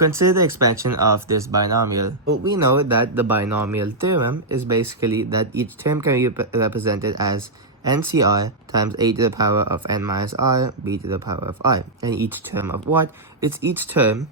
Consider the expansion of this binomial. Well, we know that the binomial theorem is basically that each term can be represented as NCI times a to the power of n minus I, b to the power of I. And each term of what? It's each term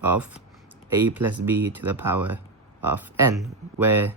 of a plus b to the power of n, where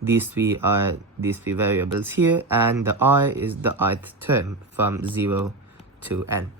these three are these three variables here, and the I is the ith term from 0 to n.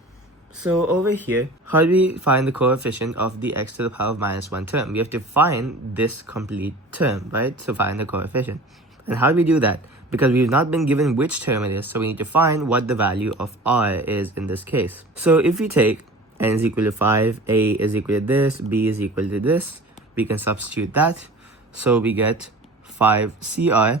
So over here, how do we find the coefficient of the x to the power of minus 1 term? We have to find this complete term, right? So find the coefficient. And how do we do that? Because we've not been given which term it is, so we need to find what the value of I is in this case. So if we take n is equal to 5, a is equal to this, b is equal to this, we can substitute that. So we get 5ci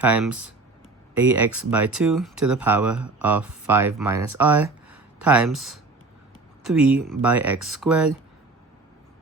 times ax by 2 to the power of 5 minus I times 3 by x squared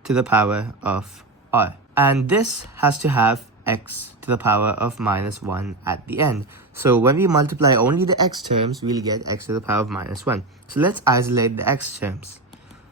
to the power of I. And this has to have x to the power of minus 1 at the end. So when we multiply only the x terms, we'll get x to the power of minus 1. So let's isolate the x terms.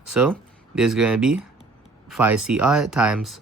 So there's going to be 5ci times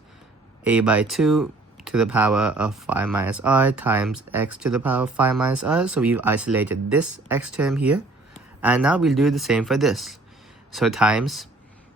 a by 2 to the power of 5 minus I times x to the power of 5 minus I. So we've isolated this x term here. And now we'll do the same for this. So times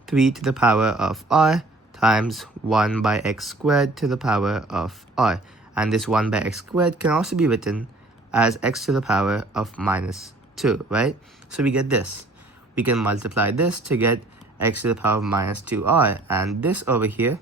3 to the power of I times 1 by x squared to the power of I. And this 1 by x squared can also be written as x to the power of minus 2, right? So we get this. We can multiply this to get x to the power of minus 2i. And this over here,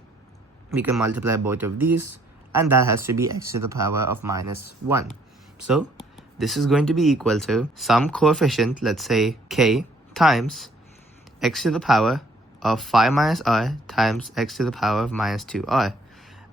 we can multiply both of these, and that has to be x to the power of minus 1. So this is going to be equal to some coefficient, let's say k, times x to the power of 5 minus I times x to the power of minus 2i.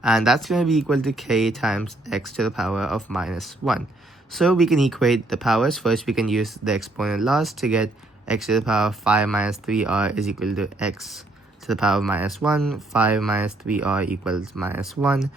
And that's going to be equal to k times x to the power of minus 1. So we can equate the powers. First, we can use the exponent laws to get x to the power of 5 minus 3r is equal to x to the power of minus 1. 5 minus 3r equals minus 1.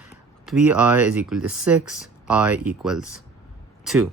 3r is equal to 6. R equals 2.